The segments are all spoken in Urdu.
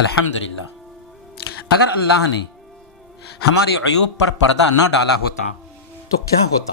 الحمدللہ، اگر اللہ نے ہمارے عیوب پر پردہ نہ ڈالا ہوتا تو کیا ہوتا؟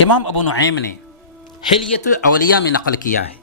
امام ابو نعیم نے حلیۃ الاولیاء میں نقل کیا ہے،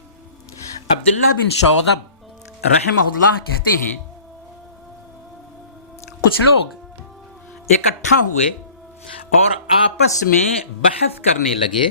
عبداللہ بن شوذب رحمہ اللہ کہتے ہیں کچھ لوگ اکٹھا ہوئے اور آپس میں بحث کرنے لگے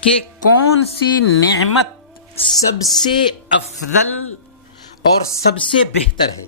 کہ کون سی نعمت سب سے افضل اور سب سے بہتر ہے۔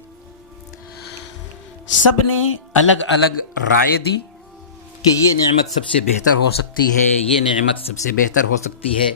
سب نے الگ الگ رائے دی کہ یہ نعمت سب سے بہتر ہو سکتی ہے، یہ نعمت سب سے بہتر ہو سکتی ہے۔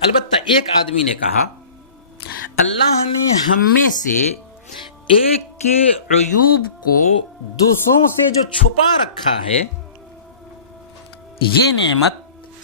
البتہ ایک آدمی نے کہا اللہ نے ہم میں سے ایک کے عیوب کو دوسروں سے جو چھپا رکھا ہے، یہ نعمت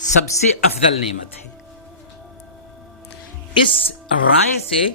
سب سے افضل نعمت ہے۔ اس رائے سے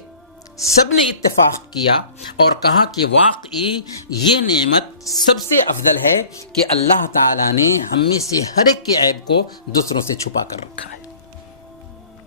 سب نے اتفاق کیا اور کہا کہ واقعی یہ نعمت سب سے افضل ہے کہ اللہ تعالیٰ نے ہم میں سے ہر ایک کے عیب کو دوسروں سے چھپا کر رکھا ہے۔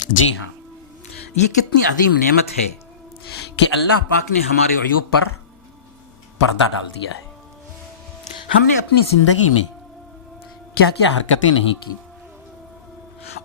جی ہاں، یہ کتنی عظیم نعمت ہے کہ اللہ پاک نے ہمارے عیوب پر پردہ ڈال دیا ہے۔ ہم نے اپنی زندگی میں کیا کیا حرکتیں نہیں کی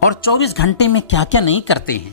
اور 24 گھنٹے میں کیا کیا نہیں کرتے ہیں،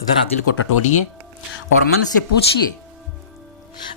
ذرا دل کو ٹٹولیے اور من سے پوچھئے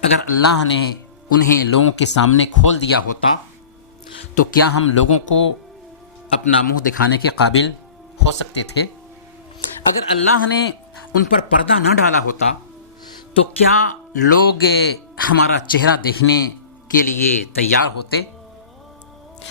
اگر اللہ نے انہیں لوگوں کے سامنے کھول دیا ہوتا تو کیا ہم لوگوں کو اپنا منہ دکھانے کے قابل ہو سکتے تھے؟ اگر اللہ نے ان پر پردہ نہ ڈالا ہوتا تو کیا لوگ ہمارا چہرہ دیکھنے کے لیے تیار ہوتے؟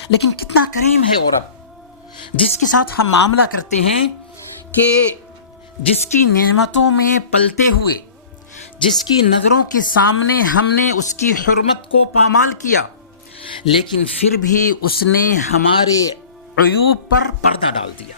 لیکن کتنا کریم ہے اور اب جس کے ساتھ ہم معاملہ کرتے ہیں کہ جس کی نعمتوں میں پلتے ہوئے، جس کی نظروں کے سامنے ہم نے اس کی حرمت کو پامال کیا، لیکن پھر بھی اس نے ہمارے عیوب پر پردہ ڈال دیا۔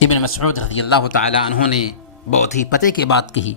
ابن مسعود رضی اللہ تعالی عنہ نے بہت ہی پتے کی بات کہی،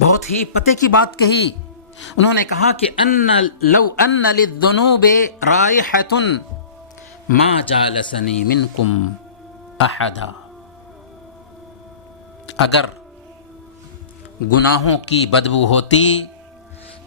بہت ہی پتے کی بات کہی۔ انہوں نے کہا کہ لو ان للذنوب رائحۃ ما جالسنی منکم احدا، اگر گناہوں کی بدبو ہوتی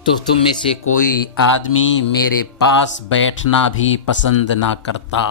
تو تم میں سے کوئی آدمی میرے پاس بیٹھنا بھی پسند نہ کرتا۔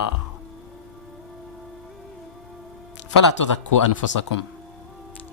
فلا تزکوا انفسکم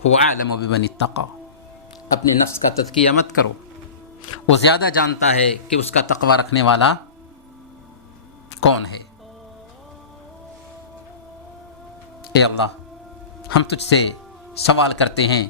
هو اعلم بمن اتقى، اپنے نفس کا تزکیہ مت کرو، وہ زیادہ جانتا ہے کہ اس کا تقوی رکھنے والا کون ہے۔ اے اللہ، ہم تجھ سے سوال کرتے ہیں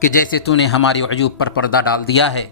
کہ جیسے تو نے ہماری عیوب پر پردہ ڈال دیا ہے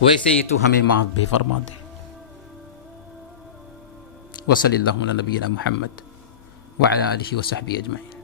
ویسے ہی تو ہمیں معاف بھی فرما دے۔ وصلی اللہ علی نبینا محمد وعلی آلہ وصحبہ اجمعین۔